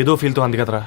ఏదో ఫీల్తో అంది కదరా,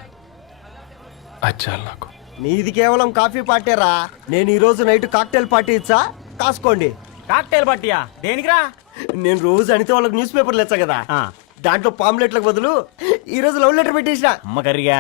అది చాలు నాకు. నీది కేవలం కాఫీ పార్టీరా. నేను ఈ రోజు నైట్ కాక్టైల్ పార్టీ ఇచ్చా, కాసుకోండి. కాక్టైల్ పార్టీయా? దేనికిరా? నేను రోజు అనితే వాళ్ళకి న్యూస్ పేపర్లు ఇచ్చా కదా, దాంట్లో పాంప్లెట్లకు బదులు ఈ రోజు లవ్ లెటర్ పెట్టేసిన. అమ్మ కర్రీగా.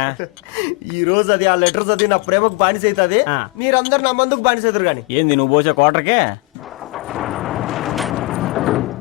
ఈ రోజు అది ఆ లెటర్ చదివి నా ప్రేమకు బానిస అవుతుంది, మీరందరు నా మందుకు బానిస అవుతారు. కానీ ఏంది నువ్వు పోసే క్వార్టర్కే?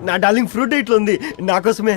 నా డార్లింగ్ ఫ్రూట్ ఇట్లా ఉంది నా కోసమే.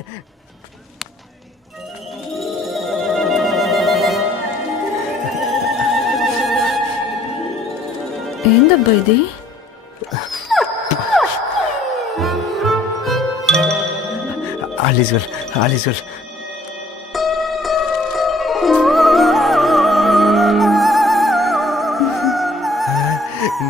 ఏందబ్బా ఇది? All is well, all is well.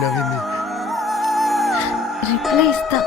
నవ్వింది. రిప్లై ఇస్తా.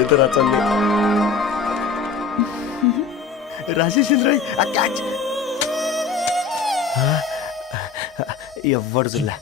ఏదో రాచండి రాజేసింద్ర క్యాచ్. ఎవ్వడు చూడలే.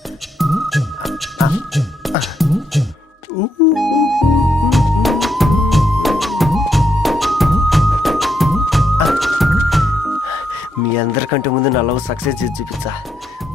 మీ అందరికంటే ముందు నా లవ్ సక్సెస్ చేసి చూపించా.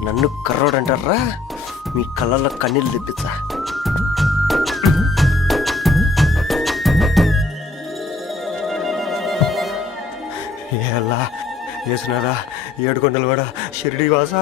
నన్ను కర్రోడు అంటారా, మీ కళ్ళల్లో కన్నీళ్ళు తెప్పించా. ఎలా వేసినారా ఏడుకొండలు కూడా షిరిడి వాస.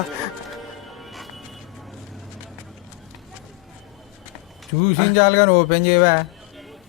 చూసించాలుగా ఓపెన్ చేయవా?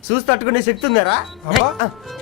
చూసి తట్టుకునే శక్తి ఉందారా?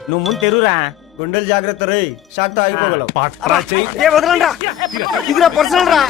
నువ్వు ముందు తెరురా. గుండెలు జాగ్రత్త రే, షాక్ తో ఆగిపోగలవు. వదలండ్రా. ఇది నా పర్సనల్ రా.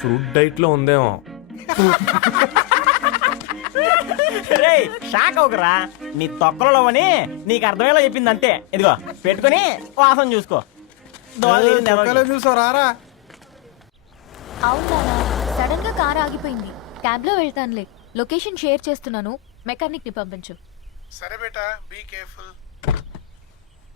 ఫ్రూట్ డైట్ లో ఉందేమో. రేయ్ షాక్ అవుకరా, నీ తొక్కలలో అని నీకు అర్థమయ్యేలా చెప్పింది అంతే. ఇదిగో పెట్టుకుని వాసన చూసుకో. చూసారా? అవునా, సడన్ గా కార్ ఆగిపోయింది. క్యాబ్ లో వెళ్తానులే. లొకేషన్ షేర్ చేస్తున్నాను, మెకానిక్ ని పంపించు. సరే బేటా, be careful.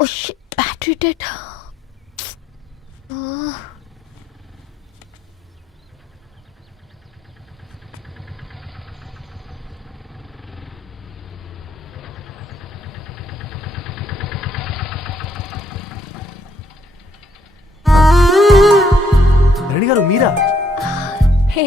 Oh shit, battery dead. Reddy గారు మీరా? హే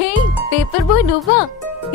పేపర్ బాయ్, నువ్వా?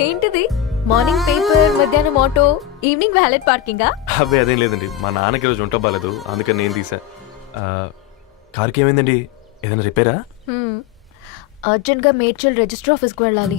ఏంటిది? మార్నింగ్ పేపర్, మధ్యాహ్నం ఆటో, ఈవినింగ్ వ్యాలెట్ పార్కింగా? అబ్బాయి అదేం లేదండి, మా నాన్నకి రోజు ఉంట బాగాలేదు, అందుకని నేను తీసా. కార్కి ఏమైందండి? ఏదైనా రిపేరా? అర్జెంట్ గా మేడ్చల్ రిజిస్టర్ ఆఫీస్ కు వెళ్ళాలి.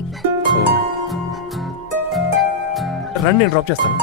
రండి, నేను డ్రాప్ చేస్తాను.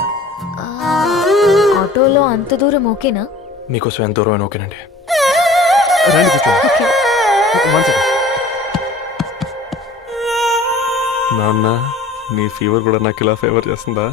ఆటోలో అంత దూరం ఓకేనా? మీకోసం ఎంత దూరం అయినా ఓకేనండి. రండి కూర్చోండి. నాన్న, నీ ఫీవర్ కూడా నాకు ఇలా ఫేవర్ చేస్తుందా?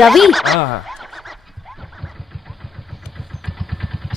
రవి,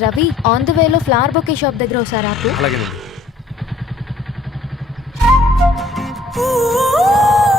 రవి ఆన్ ద వేలో ఫ్లవర్ బొకే షాప్ దగ్గర ఒకసారి ఆపు. అలాగేనండి.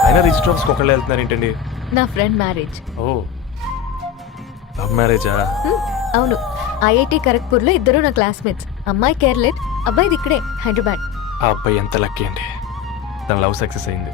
అయినా రిజిస్టర్ ఆఫీస్కి ఒకళ్ళు వెళ్తున్నారు ఏంటండి? నా ఫ్రెండ్ మ్యారేజ్. ఓ, లవ్ మ్యారేజా? అవును, ఐఐటి ఖరగ్పూర్ లో ఇద్దరు నా క్లాస్మేట్స్. అమ్మాయి కేర్లెట్, అబ్బాయిది ఇక్కడే హైదరాబాద్. ఆ అబ్బాయి ఎంత లక్కీ అండి, తన లవ్ సక్సెస్ అయింది.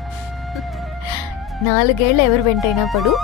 4 ఏళ్ళు ఎవరు వెంటైనా పడు,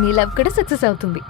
నీ లవ్ కూడా సక్సెస్ అవుతుంది.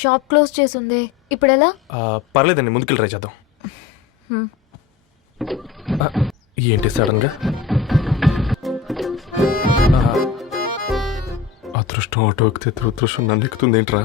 షాప్ క్లోజ్ చేసింది, ఇప్పుడు ఎలా? పర్లేదండి, ముందుకెళ్ళి ట్రై చేద్దాం. ఏంటి సడన్ గా? అదృష్టం ఆటో ఎక్కితే దురదృష్టం నన్ను ఎక్కుతుంది ఏంట్రా?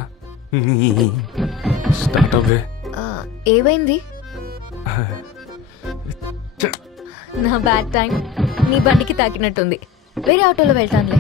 స్టార్ట్ అవ్వే. ఏమైంది? నా బ్యాడ్ టైం నీ బండికి తాకినట్టుంది. వేరే ఆటోలో వెళ్తానులే,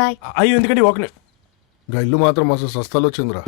బాయ్. అయ్యో ఎందుకంటే ఒక ఇల్లు మాత్రం మస్తు సస్తాలో వచ్చిందిరా.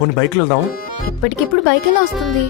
కొన్ని బైక్లో వెళ్దాం. ఇప్పటికిప్పుడు బైక్ ఎలా వస్తుంది?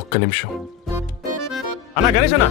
ఒక్క నిమిషం అన్నా. గణేష్ అన్నా,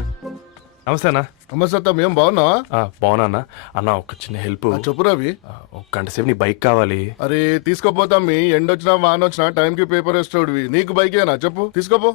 నమస్తే అన్న. నమస్తే ఏం బాగున్నావా? బాగున్నా అన్న. అన్న ఒక చిన్న హెల్ప్. చెప్పు రవి. ఒక గంట సేపు నీ బైక్ కావాలి. అరే తీసుకోపోతాం, మీ ఎండొచ్చినా వాన వచ్చినా టైంకి పేపర్ వేస్తాడువి. నీకు బైకేనా చెప్పు, తీసుకోపో.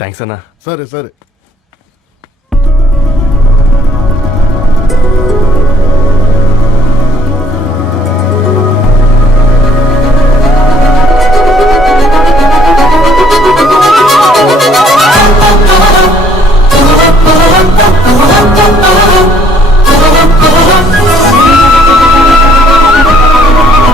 థ్యాంక్స్ అన్న. సరే సరే.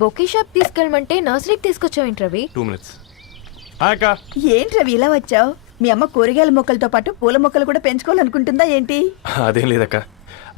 బొకే షాప్ తీసుకెళ్ళమంటే నర్సరీకి తీసుకొచ్చావేంటి రవి? 2 minutes. హాయ్ అక్క. ఏంటి రవి ఇలా వచ్చావు? మీ అమ్మ కూరగాయల మొక్కలతో పాటు పూల మొక్కలు కూడా పెంచుకోవాలనుకుంటుందా ఏంటి? అదేం లేదక్క.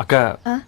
అక్క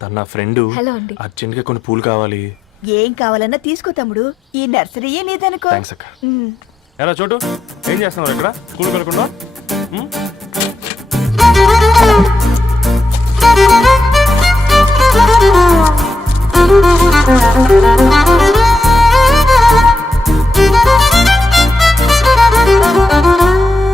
తన నా ఫ్రెండ్. హలో అండి. అర్జెంట్ గా కొన్ని పూలు కావాలి. ఏం కావాలన్నా తీసుకో తమ్ముడు, ఈ నర్సరీయే నీదనుకో. థ్యాంక్స్ అక్క. ఎలా చోటు ఏం చేస్తున్నావు ఇక్కడ? స్కూల్కి వెళ్ళకుండా?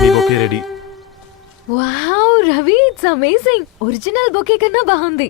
మీ bouquet ready. Wow Ravi, it's amazing. Original bouquet కన్నా బాగుంది.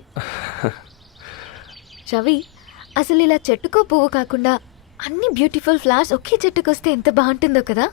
రవి, అసలు ఇలా చెట్టుకో పువ్వు కాకుండా అన్ని బ్యూటిఫుల్ ఫ్లవర్స్ ఒకే చెట్టుకొస్తే ఎంత బాగుంటుందో కదా.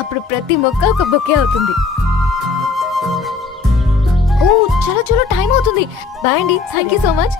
అప్పుడు ప్రతి మొక్క ఒక బొకే అవుతుంది. ఓ చలో చలో, టైం అవుతుంది. బాయ్ అండి, thank you so much.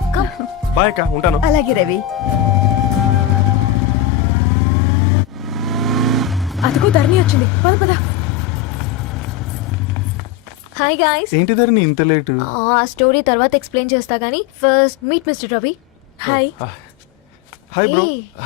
Bye అక్క, ఉంటాను. అలాగే రవి. అదిగో ధరణి వచ్చింది, పద పద. Hi guys. ఏంటి ధరణి ఇంత లేటు? ఆ స్టోరీ తర్వాత ఎక్స్ప్లెయిన్ చేస్తా గానీ first meet mister Ravi. Hi. Hi bro.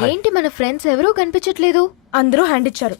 ఏంటి మన ఫ్రెండ్స్ ఎవరూ కనిపించట్లేదు? అందరూ హ్యాండ్ ఇచ్చారు.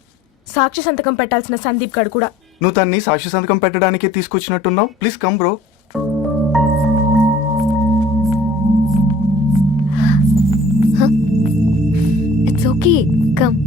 సాక్షి సంతకం పెట్టాల్సిన సందీప్ గడు కూడా. నువ్వు తన్ని సాక్షి సంతకం పెట్టడానికి తీసుకొచ్చినట్టున్నావు. Please come bro. It's okay, come.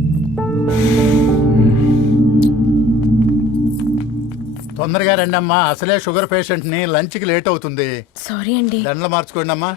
తొందరగా రండి అమ్మా, అసలే షుగర్ పేషెంట్ ని, లంచ్ కి లేట్ అవుతుంది. సారీ అండి. దండలు మార్చుకోండి అమ్మా.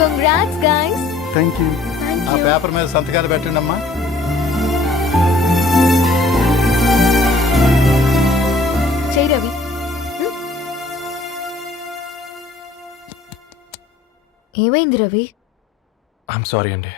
Congrats guys. Thank you. ఆ పేపర్ మీద సంతకాలు పెట్టండి అమ్మా. చెయ్ రవి. ఏమైంది రవి? ఐఎమ్ సారీ అండి.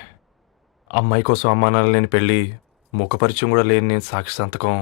అమ్మాయి కోసం అమ్మానాలు లేని పెళ్ళి, ముఖపరిచయం కూడా లేని నేను సాక్షి సంతకం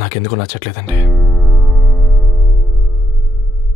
నాకెందుకు నచ్చట్లేదండి.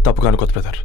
తప్పుగా అనుకోదు బ్రదర్.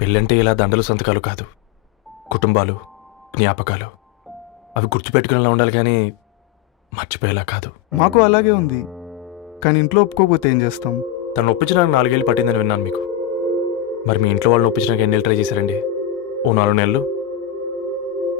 పెళ్ళంటే ఇలా దండలు సంతకాలు కాదు, కుటుంబాలు, జ్ఞాపకాలు. అవి గుర్తుపెట్టుకునేలా ఉండాలి కానీ మర్చిపోయేలా కాదు. మాకు అలాగే ఉంది, కానీ ఇంట్లో ఒప్పుకోకపోతే ఏం చేస్తాం? తను ఒప్పించడానికి 4 ఏళ్ళు పట్టిందని విన్నాను మీకు. మరి మీ ఇంట్లో వాళ్ళని ఒప్పించడానికి ఎన్ని ఏళ్ళు ట్రై చేశారండి? ఓ 4 నెలలు,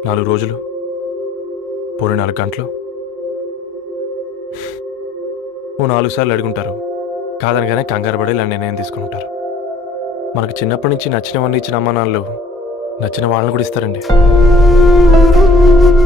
4 రోజులు, పోనీ 4 గంటలు, ఓ 4 సార్లు అడుగుంటారు. కాదనగానే కంగారు పడి ఇలా నిర్ణయం తీసుకుని ఉంటారు. మనకు చిన్నప్పటి నుంచి నచ్చినవన్నీ ఇచ్చిన అమ్మా నాన్నలు నచ్చిన వాళ్ళని కూడా ఇస్తారండి.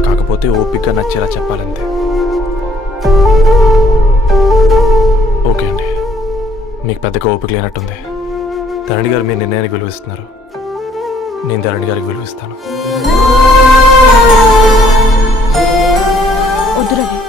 కాకపోతే ఓపిక నచ్చేలా చెప్పాలంతే. ఓకే అండి, మీకు పెద్దగా ఓపిక లేనట్టుంది. ధరణి గారు మీ నిర్ణయానికి విలువిస్తున్నారు, నేను ధరణి గారికి విలువిస్తాను. వద్దు రవి.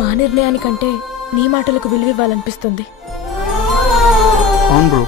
మా నిర్ణయానికంటే నీ మాటలకు విలువివ్వాలనిపిస్తుంది. అవును బ్రో,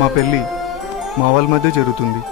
మా పెళ్ళి మా వాళ్ళ మధ్య జరుగుతుంది.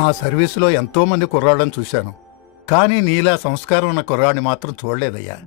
నా సర్వీసులో ఎంతో మంది కుర్రాళ్ళని చూశాను, కానీ నీలా సంస్కారం ఉన్న కుర్రాడిని మాత్రం చూడలేదయ్యా.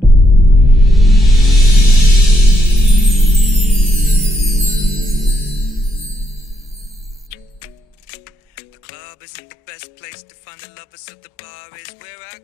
isn't the best place to find the lovers, so the bar is where I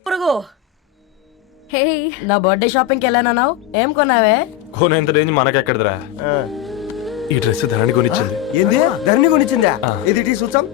నా బర్త్డే షాపింగ్కి వెళ్ళానన్నావు ఏం కొన్నావే? కోనేంత రేంజ్ మనకెక్కడదిరా. ఈ డ్రెస్ ధరణి కొనిచ్చింది. ఏంది ధరణి కొనిచ్చిందా? ఇది టీ సూచం.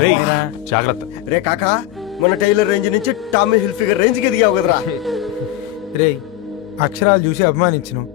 రేయ్, జాగ్రత్త. రే కాకా, మన టైలర్ రేంజ్ నుంచి టామీ హిల్ఫిగర్ రేంజ్ కి ఎదిగావు కదరా. రే అక్షరాలు చూసి అభిమానించినావు,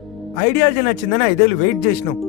ఐడియాలజీ నచ్చిందని 5 ఏళ్ళు వెయిట్ చేసినావు,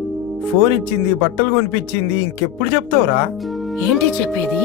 ఫోన్ ఇచ్చింది, బట్టలు కొనిపించింది, ఇంకెప్పుడు చెప్తావురా? ఏంటి చెప్పేది?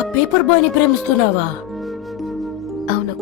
ఆ పేపర్ బాయ్ ని ప్రేమిస్తున్నావా? అవును,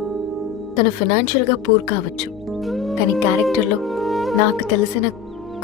తను ఫినాన్షియల్ గా పూర్ కావచ్చు, కానీ క్యారెక్టర్లో నాకు తెలిసిన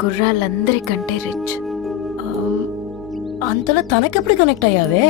గుర్రాలందరికంటే రిచ్. అంతలో తనకెప్పుడు కనెక్ట్ అయ్యావే?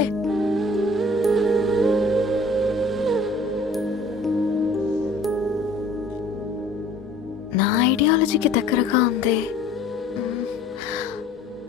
నా ఐడియాలజీకి దగ్గరగా ఉంది.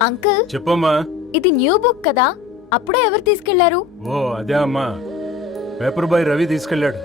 అంకుల్, చెప్పమ్మా. ఇది న్యూ బుక్ కదా, అప్పుడే ఎవరు తీసుకెళ్లారు? ఓ అదే అమ్మా, పేపర్ బాయ్ రవి తీసుకెళ్ళాడు.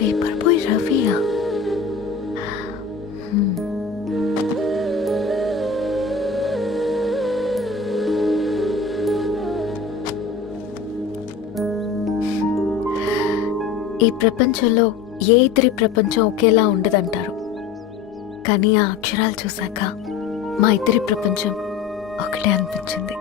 పేపర్ బాయ్ రవియా? ఈ ప్రపంచంలో ఏ ఇద్దరి ప్రపంచం ఒకేలా ఉండదంటారు, కానీ ఆ అక్షరాలు చూశాక మా ఇద్దరి ప్రపంచం ఒకటే అనిపించింది.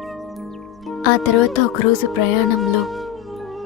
ఆ తర్వాత ఒకరోజు ప్రయాణంలో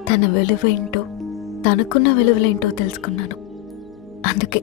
తన విలువేంటో, తనకున్న విలువలేంటో తెలుసుకున్నాను. అందుకే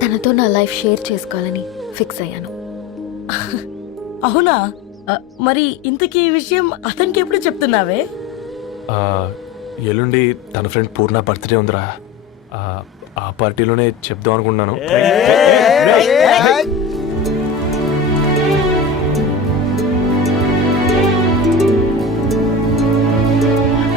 తనతో నా లైఫ్ షేర్ చేసుకోవాలని ఫిక్స్ అయ్యాను. అవునా? మరి ఇంతకీ ఈ విషయం అతనికి ఎప్పుడు చెప్తున్నావే? ఆ, ఎల్లుండి తన ఫ్రెండ్ పూర్ణ బర్త్డే ఉందిరా. ఆ పార్టీలోనే చెప్దాం అనుకున్నాను.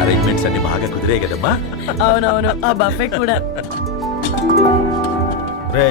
అరేంజ్మెంట్స్ అన్ని బాగా కుదిరే కదమ్మా. అవునవును, ఆ బఫే కూడా. రే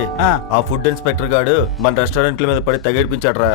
ఆ ఫుడ్ ఇన్స్పెక్టర్ గాడు మన రెస్టారెంట్ల మీద పడి తగేడిపించాడ్రా.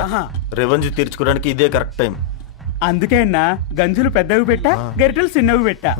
రెవెన్యూ తీర్చుకోవడానికి ఇదే కరెక్ట్ టైం. అందుకే అన్న గంజులు పెద్దవి పెట్టా, గరిటెలు చిన్నవి పెట్టా,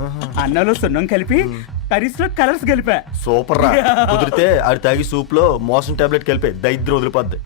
అన్నంలో సున్నం కలిపి కర్రీస్ లో కలర్స్ కలిపా. సూపర్ రా. కుదిరితే ఆడి తాగి సూప్ లో మోషన్ టాబ్లెట్ కలిపి దైద్యం వదిలిపోద్ది.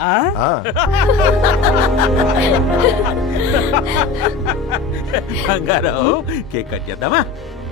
కేక్ కట్ చేద్దామా?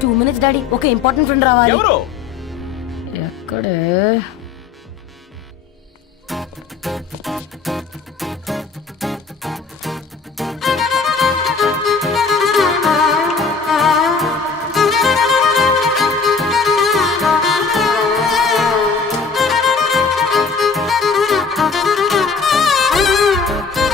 2 minutes డాడీ, ఒక ఇంపార్టెంట్ ఫ్రెండ్ రావాలి. ఎవరు? ఎక్కడే?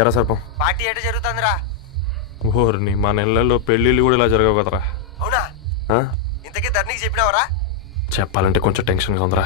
ఎరా సర్పం, పార్టీ ఎట జరుగుతుందిరా? ఓర్ని మా నెలల్లో పెళ్ళిళ్ళు కూడా ఇలా జరగవు కదరా. అవునా? ఆ? ఇంతకీ ధరణికి చెప్పినావరా? చెప్పాలంటే కొంచెం టెన్షన్గా ఉందిరా.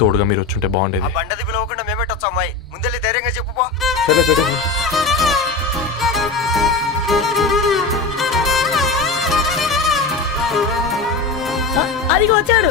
తోడుగా మీరు వచ్చుంటే బాగుండేది. బండది పిలవకుండా మేమేటొచ్చు అమ్మాయి, ముందెళ్ళి ధైర్యంగా చెప్పుపో. సరే సరే. అదిగో వచ్చాడు.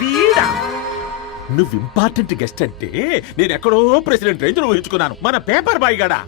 వీడా? నువ్వు ఇంపార్టెంట్ గెస్ట్ అంటే నేను ఎక్కడో ప్రెసిడెంట్ రేంజ్ లో ఊహించుకున్నాను. మన పేపర్ బాయ్ గడా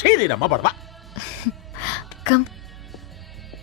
చేయలేనమ్మా బడవా. Come.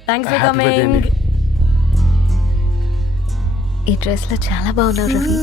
Thanks for Happy birthday coming. అండి. ఈ డ్రెస్ లో చాలా బాగున్నావు రవి.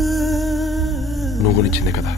నువ్వు కొనిచ్చిందే కదా.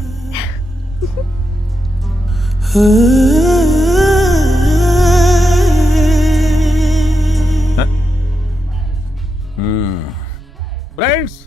ఫ్రెండ్స్,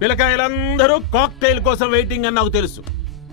పిల్లకాయలందరూ కాక్టైల్ కోసం వెయిటింగ్ అని నాకు తెలుసు,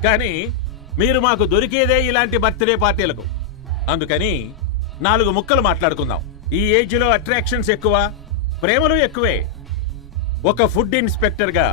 కానీ మీరు మాకు దొరికేదే ఇలాంటి బర్త్డే పార్టీలకు. అందుకని 4 ముక్కలు మాట్లాడుకుందాం. ఈ ఏజ్ లో అట్రాక్షన్స్ ఎక్కువ, ప్రేమలు ఎక్కువే. ఒక ఫుడ్ ఇన్స్పెక్టర్ గా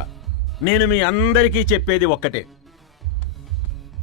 నేను మీ అందరికీ చెప్పేది ఒక్కటే,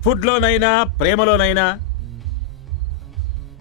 ఫుడ్ లోనైనా ప్రేమలోనైనా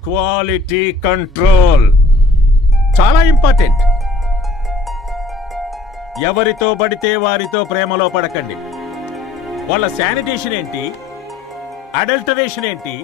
క్వాలిటీ కంట్రోల్ చాలా ఇంపార్టెంట్. ఎవరితో పడితే వారితో ప్రేమలో పడకండి. వాళ్ళ శానిటేషన్ ఏంటి, అడల్టరేషన్ ఏంటి,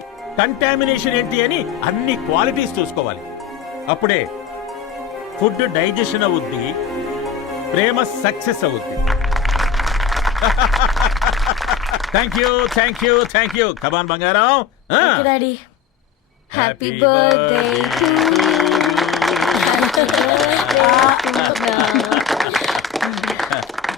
కంటామినేషన్ ఏంటి అని అన్ని క్వాలిటీస్ చూసుకోవాలి. అప్పుడే ఫుడ్ డైజెషన్ అవుద్ది, ప్రేమ సక్సెస్ అవుద్ది. Thank you thank you thank you. Come on బంగారం. డాడీ, హ్యాపీ బర్త్డే టు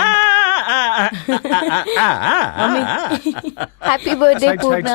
ఆ హ్యాపీ బర్త్డే పూర్ణ.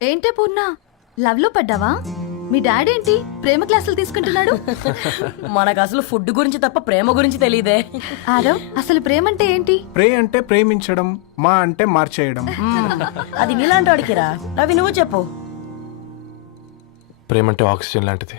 ఏంటే పూర్ణ లవ్ లో పడ్డావా? మీ డాడీ ఏంటి ప్రేమ క్లాసులు తీసుకుంటున్నాడు? మనకు అసలు ఫుడ్ గురించి తప్ప ప్రేమ గురించి తెలియదే. ఆరవ్ అసలు ప్రేమ అంటే ఏంటి? ప్రే అంటే ప్రేమించడం, మా అంటే మార్చేయడం. అది నీలాంటి వాడికిరా. రవి నువ్వు చెప్పు. ప్రేమ అంటే ఆక్సిజన్ లాంటిది.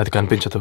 అది కనిపించదు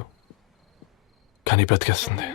కానీ బ్రతికేస్తుంది.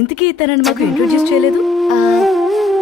ఇంతకీ తనని మాకు ఇంట్రొడ్యూస్ చేయలేదు.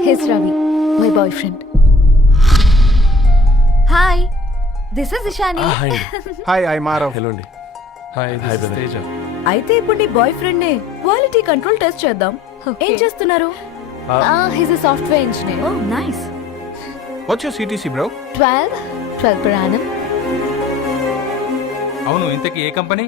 His Ravi, my boyfriend. Hi, this is Ishani. Hi, I మారవ్. హలో అండి. హాయ్ తేజ. అయితే ఇప్పుడు నీ బాయ్ ఫ్రెండ్ నే క్వాలిటీ కంట్రోల్ టెస్ట్ చేద్దాం. ఏం చేస్తున్నారు? His a software engineer. Oh nice. What's your CTC bro? 12 per annum. అవును, ఇంతకీ ఏ కంపెనీ?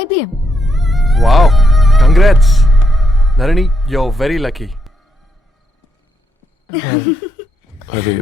IBM. Wow, congrats Narani, you are very lucky. అది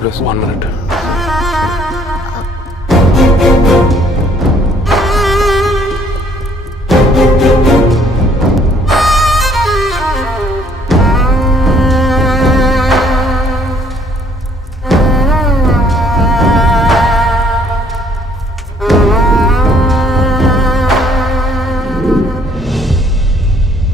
ప్లస్ 1 minute.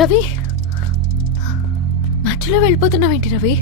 రవి, మధ్యలో వెళ్ళిపోతున్నావేంటి రవి?